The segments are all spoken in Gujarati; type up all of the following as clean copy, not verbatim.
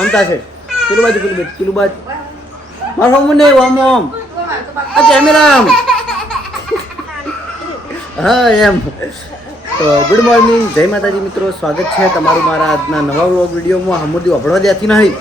અમતા છે પેલું બાજુ મારો હમ નહીં ઓમ આ કેમેરા હા એમ તો ગુડ મોર્નિંગ જય માતાજી મિત્રો, સ્વાગત છે તમારું મારા આજના નવા વ્લોગ વિડીયોમાં. હમણાં અભળવા દેતી નહીં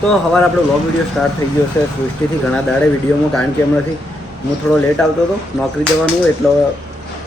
તો સવારે આપણો વ્લોગ વિડીયો સ્ટાર્ટ થઈ ગયો છે સૃષ્ટિથી ઘણા દાડે વિડીયોમાં, કારણ કે હમણાંથી હું થોડો લેટ આવતો હતો, નોકરી જવાનું હોય એટલે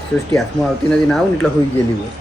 સૃષ્ટિ હાથમાં આવતી નથી, ના આવું ને એટલે હોઈ ગયેલી હોય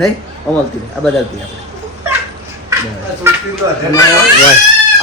નહીં આમ આવતી આ બદલતી આપણે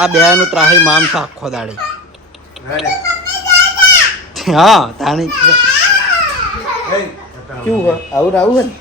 આ બેનું ત્રાહી મામ છે આખો દાડે. હા તાણી કેવું હોય આવું હોય ને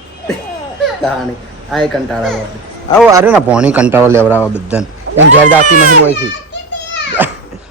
તાણી આ એ કંટાળા આવો અરે ના ભોણી કંટાળો લેવડાવવા બધાને એમ ઘેર જાતી નહીં હોયથી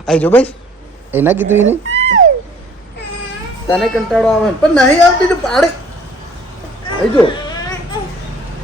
આવી જો ભાઈ એના કીધું એને તને કંટાળો આવે પણ નહીં આવતી તો પાડે આવી જો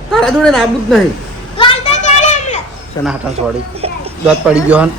તારા જોડે નાબૂદ નહીં શના હાટા છોડી દોત પડી ગયો હન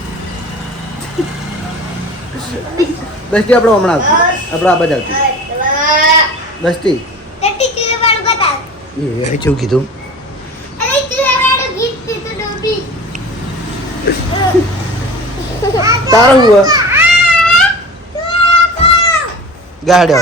દસટી આપણો હમણાં આપણે આ બધા દસટી એ શું કીધું તારું હુआ ગાડે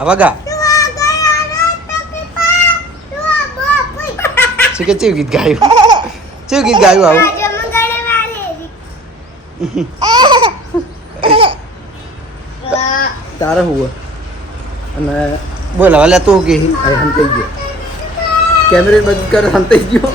હવે ગા શું કે ચેવું ગીત ગાયું આવું તારા હુआ અને બોલ હવે તું કે હંતાઈ ગયો કેમેરે બંધ કર હંતાઈ ગયો.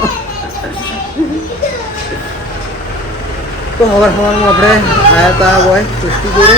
તો સવારમાં આપણે આવ્યા હતા હોય સૃષ્ટિ જોડે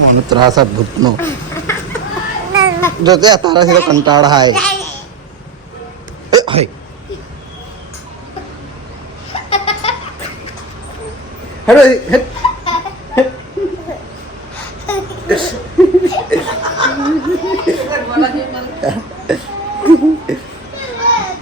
મને ત્રાસ આ ભૂતનો જો તે તારાથી તો કંટાળા હાય હાય હેડો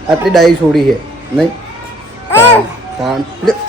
આટલી ડાઈ છોડી છે નહીં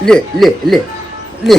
લે લે લે લે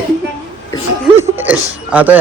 આ તો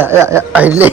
લે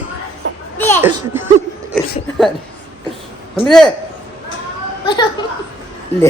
સમજે લે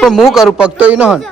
પણ હું કરું પગતો ઈ નો હન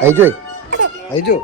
આઈ જો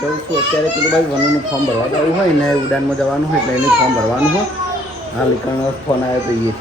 જઉં છું અત્યારે પેલું ભાઈ વનુનું ફોર્મ ભરવા જવું હોય ને ઉડાનમાં જવાનું હોય એટલે એનું ફોર્મ ભરવાનું હોય. હા લીકણનો ફોન આવ્યો તો એ છીએ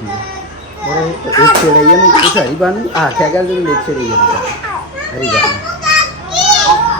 બરાબર. તો એક છેડે અહીંયા નહીં પૂછો હરિભાનું હા ખ્યાલ જોઈને એક છેડે હરિભાનું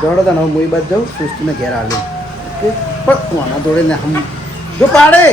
જોડો તને હું મુઈ બાદ જાઉં સૃષ્ટિને ઘેર આવ્યું ઓકે પણ કોના જોડે ને હમ જો પાડે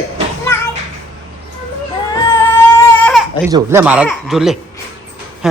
અહીં જો લે મારા જો લે હે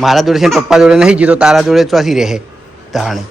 મારા જોડે છે પપ્પા જોડે નહીં જીતો તારા જોડે ચોથી રહે તાણી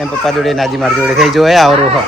એમ પપ્પા જોડે નાજી મારી જોડે થઈ જો આવરો હો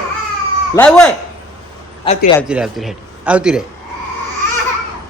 લાવ હોય આવતી રહે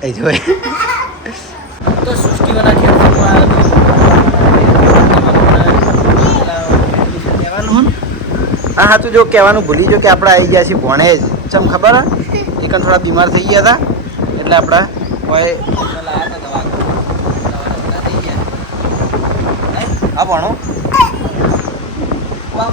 એ જો તો સૃષ્ટિવાળા ખેતરમાં કહેવાનું હા હા તું જો કહેવાનું ભૂલી જો કે આપણે આવી ગયા છીએ ભણેજ ચમ ખબર હા એ પણ થોડા બીમાર થઈ ગયા હતા એટલે આપણા હોય હા ભણો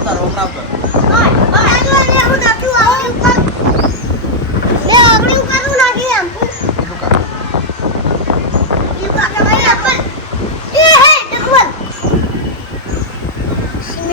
તારો હમણાં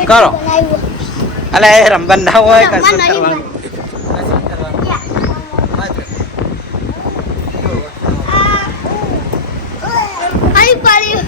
કરો અલે રમવાનું ના હોય કસરત કરવાનું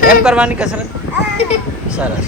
એમ કરવાની કસરત સરસ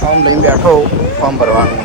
ફોર્મ લઈને બેઠો ફોર્મ ભરવાનું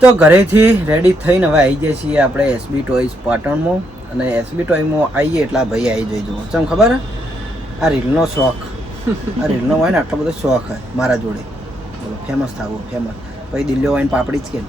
તો ઘરેથી રેડી થઈને હવે આવી ગયા છીએ આપણે એસબી ટોયઝ પાટણમાં. અને એસબી ટોયમાં આવીએ એટલા ભાઈ આવી જઈ જુઓ ચમ ખબર આ રીલનો શોખ આ રીલનો હોય ને આટલો બધો શોખ હોય મારા જોડે બોલો ફેમસ થવું ફેમસ પછી દિલ્હીઓ વાઈને પાપડી જ કે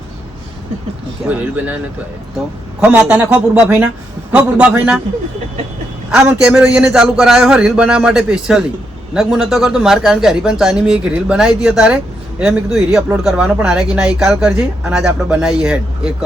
રીલ બનાવે તો ખો માતાના ખો પૂર્બા ફઈના આ મને કેમેરો એને ચાલુ કરાયો હોય રીલ બનાવવા માટે સ્પેશિયલી નક હું નતો કરતો મારે કારણ કે હરિપન ચાની મેં એક રીલ બનાવી હતી અત્યારે એટલે મેં કીધું હીરી અપલોડ કરવાનો પણ હારે કે ના એ કાલ કરજે અને આજે આપણે બનાવીએ હેડ એક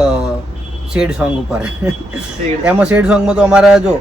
શેડ સોંગ ઉપર એમાં શેડ સોંગમાં તો અમારા જો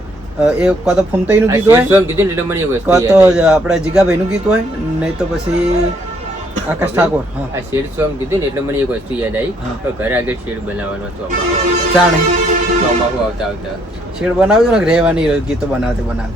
એ કો તો ફૂમતાઈનું ગીત હોય કો તો આપણે જીગાભાઈનું ગીત હોય નહીં તો પછી આકાશ ઠાકોર આ શેડ સોંગ કીધું ને એટલે મને એક વસ્તુ યાદ આવી તો ઘરે આગળ શેડ બનાવવાનો હતો જાણે ચોમાસું આવતા આવતા શેડ બનાવજો ને રહેવાની ગીતો બનાવતે ના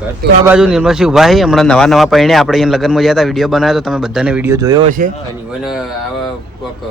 કરતો તો આ બાજુ નિર્મલસિંહ ઉભા છે હમણાં નવા પરણે આપણે અહીંયા લગ્નમાં ગયા હતા વિડીયો બનાવ્યો તો તમે બધાને વિડીયો જોયો હશે અને મને આવા કોક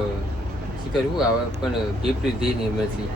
શું કરવું આવા પણ ગિફ્ટ દીધી નિર્મલસિંહ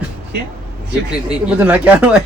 ગિફ્ટ દીધી એ બધું ના ક્યાં હોય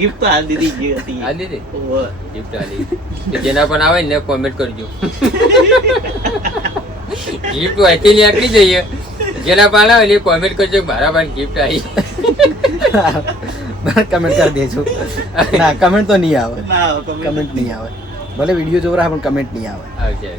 ગિફ્ટ તો હાલ દીધી આ દીધી ગિફ્ટ આલી જેના પણ આવે ને કોમેન્ટ કરજો ગિફ્ટ વાંચીને આટલી જઈએ જેના પણ આવે ને કોમેન્ટ કરજો મારા પણ ગિફ્ટ આવી કમેન્ટ કરી દેજો ના કમેન્ટ તો નહીં આવે કમેન્ટ નહીં આવે ભલે વિડીયો જોવા પણ કમેન્ટ નહીં આવે આવશે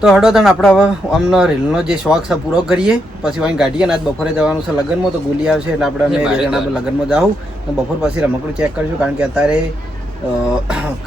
તો હડો તને આપણે હવે અમનો રીલનો જે શોખ છે પૂરો કરીએ પછી અહીં ગાડીએ ને આજ બપોરે જવાનું છે લગ્નમાં તો ગોલી આવશે એટલે આપણે અમે બે જણા લગ્નમાં જાઉં તો બપોર પછી રમકડું ચેક કરીશું કારણ કે અત્યારે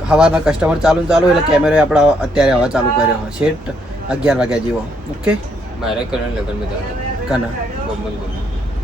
હવાના કસ્ટમર ચાલુ એટલે કેમેરો આપણે અત્યારે હવા ચાલુ કર્યો હોય સેટ 11 વાગ્યા જેવો ઓકે મારે કરણ લગ્નમાં જવાનું કના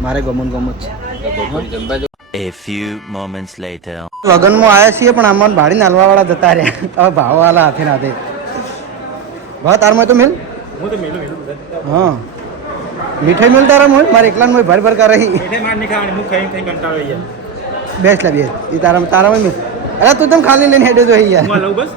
મારે ગમન જ છે A few moments later. લગનમાં આવ્યા છીએ પણ આમાં ભાડી નાલવા વાળા જતા રહ્યા હવે ભાવ વાળા હાથે નાથે ભાવ તારમાં તો મેલ હું તો મેલું હા મીઠાઈ મેલ તારા હોય મારે એકલા માં ભર ભર કરે એટલે માર ની ખાવાની હું ખાઈ કંટાળો યાર બેસ લા બેસ એ તારા માં મેલ અરે તું તમ ખાલી લઈને હેડે જો યાર હું લઉં બસ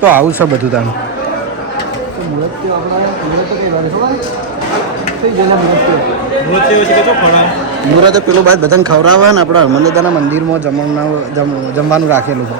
તો આવું છે બધું તારું મુહૂર્ત તો કઈ વાર ખબર થઈ ગયેલા મુહૂર્ત મુહૂર્ત પેલું બાદ બધાને ખવડાવે ને આપણે હરમંદિરના મંદિરમાં જમવાનું રાખેલું છે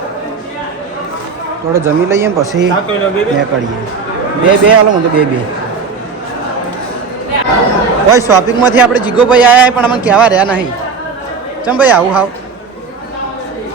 થોડો જમી લઈએ ને પછી મેં કરીએ બે હાલો મને બે કોઈ શોપિંગમાંથી આપણે જીગોભાઈ આવ્યા પણ અમે કહેવા રહ્યા નહીં ચમ ભાઈ આવું હાવ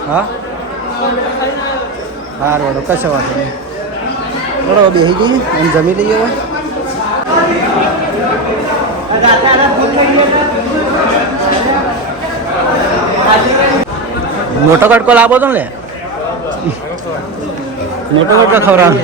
હા હા રોડો કશો વાત નહીં થોડો બેસી જઈએ અને જમી લઈએ હવે મોટો કટકો લાવો તો ને મોટો કટકો ખવડાવ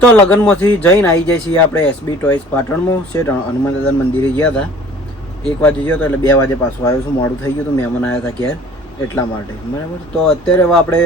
તો લગ્નમાંથી જઈને આવી જાય છીએ આપણે એસબી ટોયસ પાટણમાં છે હનુમાન દાદા મંદિરે ગયા હતા 1 વાગે ગયો હતો એટલે 2 વાગે પાછો આવ્યો છું મોડું થઈ ગયું તો મહેમાન આવ્યા હતા ક્યારે એટલા માટે બરાબર તો અત્યારે હવે આપણે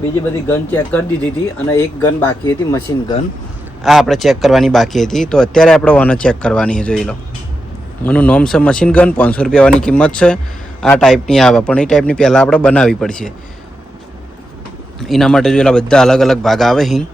બીજી બધી ગન ચેક કરી દીધી હતી અને એક ગન બાકી હતી મશીન ગન આ આપણે ચેક કરવાની બાકી હતી તો અત્યારે આપણે ઓને ચેક કરવાની છે જોઈ લો એનું નામ છે મશીન ગન 500 રૂપિયાની કિંમત છે આ ટાઈપની આવે પણ એ ટાઈપની પહેલાં આપણે બનાવવી પડશે એના માટે જોયેલા બધા અલગ અલગ ભાગ આવે અહીં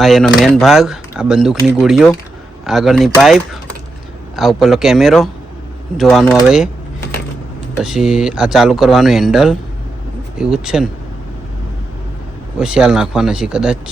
આ એનો મેન ભાગ આ બંદૂકની ગોળીઓ આગળની પાઇપ આ ઉપરનો કેમેરો જોવાનું આવે પછી આ ચાલુ કરવાનું હેન્ડલ એવું જ છે ને ઓશિયાલ નાખવાના છે કદાચ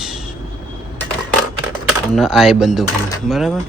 અને આ એ બંદૂક બરાબર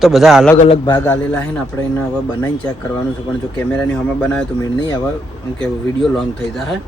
તો બધા અલગ અલગ ભાગ આલેલા છે ને આપણે એને હવે બનાવીને ચેક કરવાનું છે પણ જો કેમેરાની સામે બનાવે તો મેળ નહીં આવે કેમ કે વિડીયો લોંગ થઈ જાય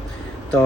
તો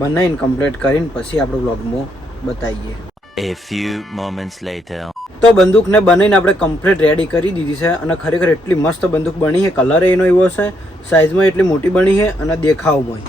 બનાવીને કમ્પ્લીટ કરીને પછી આપણે વ્લોગમાં બતાવીએ A few moments later. તો બંદૂકને બનાવીને આપણે કમ્પ્લીટ રેડી કરી દીધી છે અને ખરેખર એટલી મસ્ત બંદૂક બની છે કલર એનો એવો છે સાઇઝમાં એટલી મોટી બની છે અને દેખાવમાં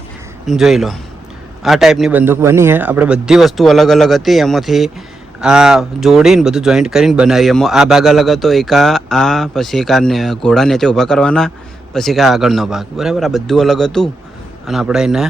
જોઈ લો આ ટાઈપની બંદૂક બની છે આપણે બધી વસ્તુ અલગ અલગ હતી એમાંથી આ જોડીને બધું જોઈન્ટ કરીને બનાવી એમાં આ ભાગ અલગ હતો એક આ પછી એક આ ઘોડા નીચે ઊભા કરવાના પછી એક આ આગળનો ભાગ બરાબર આ બધું અલગ હતું અને આપણે એને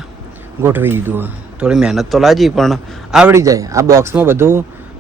ગોઠવી દીધું થોડી મહેનત તો લાગી પણ આવડી જાય આ બોક્સમાં બધું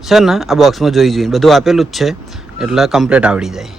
છે ને આ બોક્સમાં જોઈને બધું આપેલું જ છે એટલે કમ્પ્લીટ આવડી જાય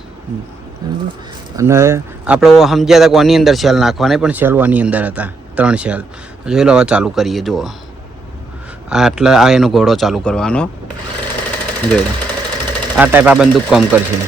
અને આપણે સમજ્યા હતા કે આની અંદર સેલ નાખવાના પણ સેલ આની અંદર હતા 3 સેલ જોઈ લો હવે ચાલુ કરીએ જુઓ આટલા આ એનો ઘોડો ચાલુ કરવાનો જોઈ લો આ ટાઈપ આ બંદૂક કામ કરશે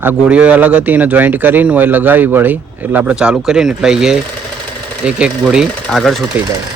આ ગોળીઓ અલગ હતી એને જોઈન્ટ કરીને હોય લગાવવી પડે એટલે આપણે ચાલુ કરીએ ને એટલે એ એક એક ગોળી આગળ છૂટી જાય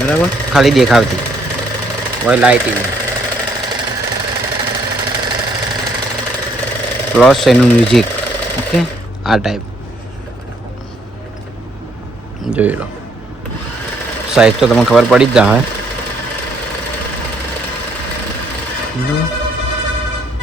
બરાબર ખાલી દેખાવતી હોય લાઇટિંગ પ્લસ એનું મ્યુઝિક ઓકે આ ટાઈપ જોઈ લો સાઈઝ તો તમને ખબર પડી જ જાય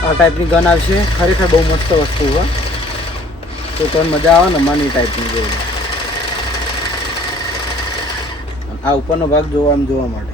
આ ટાઈપની ગન આવશે ખરેખર બહુ મસ્ત વસ્તુ હોય તો મજા આવે ને માની ટાઈપની જોઈ લો. આ ઉપરનો ભાગ જોવા માટે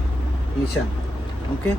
નિશાન. ઓકે,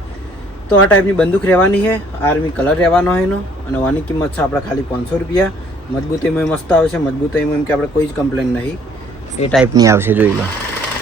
તો આ ટાઈપની બંદૂક રહેવાની છે. આર્મી કલર રહેવાનો હોય એનો. અને આની કિંમત છે આપણે ખાલી 500 રૂપિયા. મજબૂતીમાં મસ્ત આવશે. મજબૂતીમાં એમ કે આપણે કોઈ જ કમ્પ્લેન નહીં. એ ટાઈપની આવશે, જોઈ લો.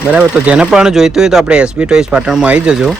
બરાબર. તો જેને પણ જોઈતું હોય તો આપણે એસબી ટોયસ પાટણમાં આવી જજો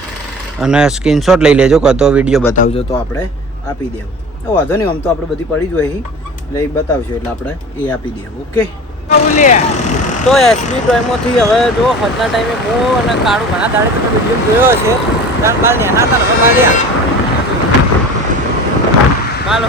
અને સ્ક્રીનશોટ લઈ લેજો, કાં તો વિડીયો બતાવજો તો આપણે આપી દેવું. વાંધો નહીં, આમ તો આપણે બધી પડી જ હોય એટલે એ બતાવશું એટલે આપણે એ આપી દેવું. ઓકે, તો એસબી ટોયમાંથી હવે જો હોજના ટાઈમે હું અને કાળું ઘણા દાડે તમે વિડીયો જોયો હશે, કારણ બાલ નેના હતા હવે માર્યા માલો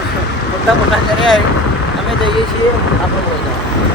મોટા કર્યા. અમે જઈએ છીએ આપણે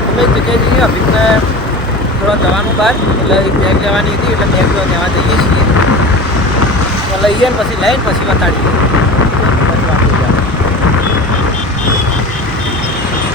અમે એક જગ્યાએ જઈએ અભિતને થોડા જવાનું બહાર, એટલે એક બેગ લેવાની હતી એટલે બેગ લેવા જઈએ છીએ. તો લઈએ ને પછી લઈને પછી બતાડીએ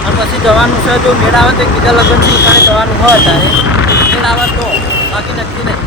અને પછી જવાનું છે. જો મેળ આવે તો બીજા લગ્નથી ઉઠાણે જવાનું હોય ત્યારે મેળ આવે તો, બાકી નક્કી નહીં.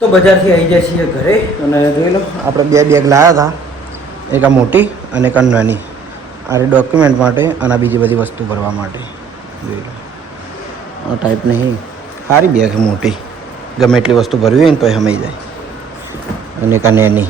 તો બજારથી આવી જાય છીએ ઘરે અને જોઈ લો આપણે 2 બેગ લાવ્યા હતા, એક આ મોટી અને એક આ નાની. આ ડોક્યુમેન્ટ માટે અને આ બીજી બધી વસ્તુ ભરવા માટે. જોઈ લો આ ટાઈપ નહીં, સારી બેગ છે મોટી, ગમે એટલી વસ્તુ ભરવી હોય ને તો એ સમય જાય. અને એક આ નાની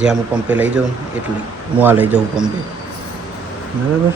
જે હું પંપે લઈ જાઉં એટલી હું આ લઈ જાઉં પંપે. બરાબર.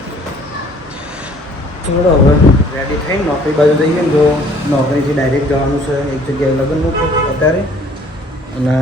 ચલો હવે રેડી થઈને નોકરી બાજુ જઈએ ને. જો નોકરીથી ડાયરેક્ટ જવાનું છે એક જગ્યાએ લગ્નનું અત્યારે, અને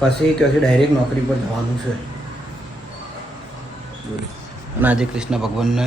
પછી ત્યાંથી ડાયરેક્ટ નોકરી પર જવાનું છે. અને આજે કૃષ્ણ ભગવાનને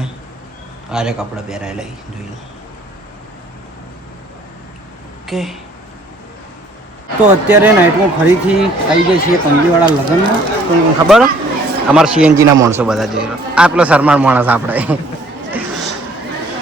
આરે કપડાં પહેરાયેલા જોઈ લો. ઓકે, તો અત્યારે નાઇટમાં ફરીથી આવી જાય છીએ કંગીવાળા લગ્નમાં. તમને ખબર અમારા સીએનજીના માણસો બધા જોઈ લો. આ પેલો શરમાળ માણસ આપણે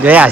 જોયા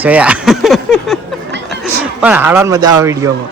પણ હાડવાની મજા આવે વિડીયોમાં.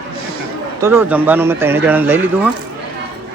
તો જો જમવાનું મેં 3 જણાને લઈ લીધું હા.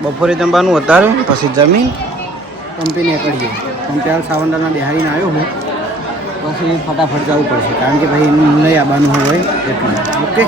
બપોરે જમવાનું અત્યારે પછી જમીન કંપની નીકળીએ. કંપની સાવંડાના બિહારીને આવ્યો હું, પછી ફટાફટ જવું પડશે કારણ કે ભાઈ નહીં આવવાનું હોય એટલે. ઓકે,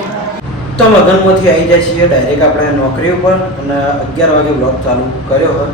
તો લગ્નમાંથી આવી જાય છીએ ડાયરેક્ટ આપણે નોકરી ઉપર અને 11 વાગે બ્લોગ ચાલુ કર્યો હોય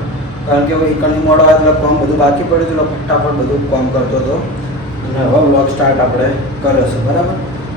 કારણ કે એકની મોડો આવે એટલે કામ બધું બાકી પડ્યું એટલે ફટાફટ બધું કામ કરતો હતો અને હવે બ્લોગ સ્ટાર્ટ આપણે કર્યો છે. બરાબર.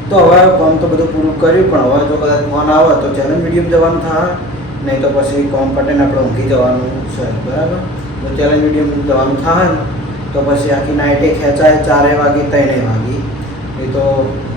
તો હવે કામ તો બધું પૂરું કર્યું, પણ હવે જો કદાચ ફોન આવે તો ચેલેન્જ વિડીયો જવાનું થાય, નહીં તો પછી કોમ પટેને આપણે ઊંઘી જવાનું છે. બરાબર. તો ચેલેન્જ વિડીયો જવાનું થાય ને તો પછી આખી નાઇટે ખેંચાય 4 વાગે 3 વાગે. એ તો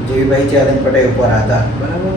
જેવીભાઈ ચેલેન્જ પટેલ ઉપર હતા. બરાબર.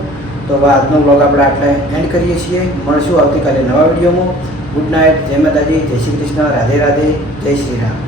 તો હવે આજનો બ્લોગ આપણે આટલા એન્ડ કરીએ છીએ. મળશું આવતીકાલે નવા વિડીયોમાં. ગુડ નાઇટ, જય માતાજી, જય શ્રી કૃષ્ણ, રાધે રાધે, જય શ્રી રામ.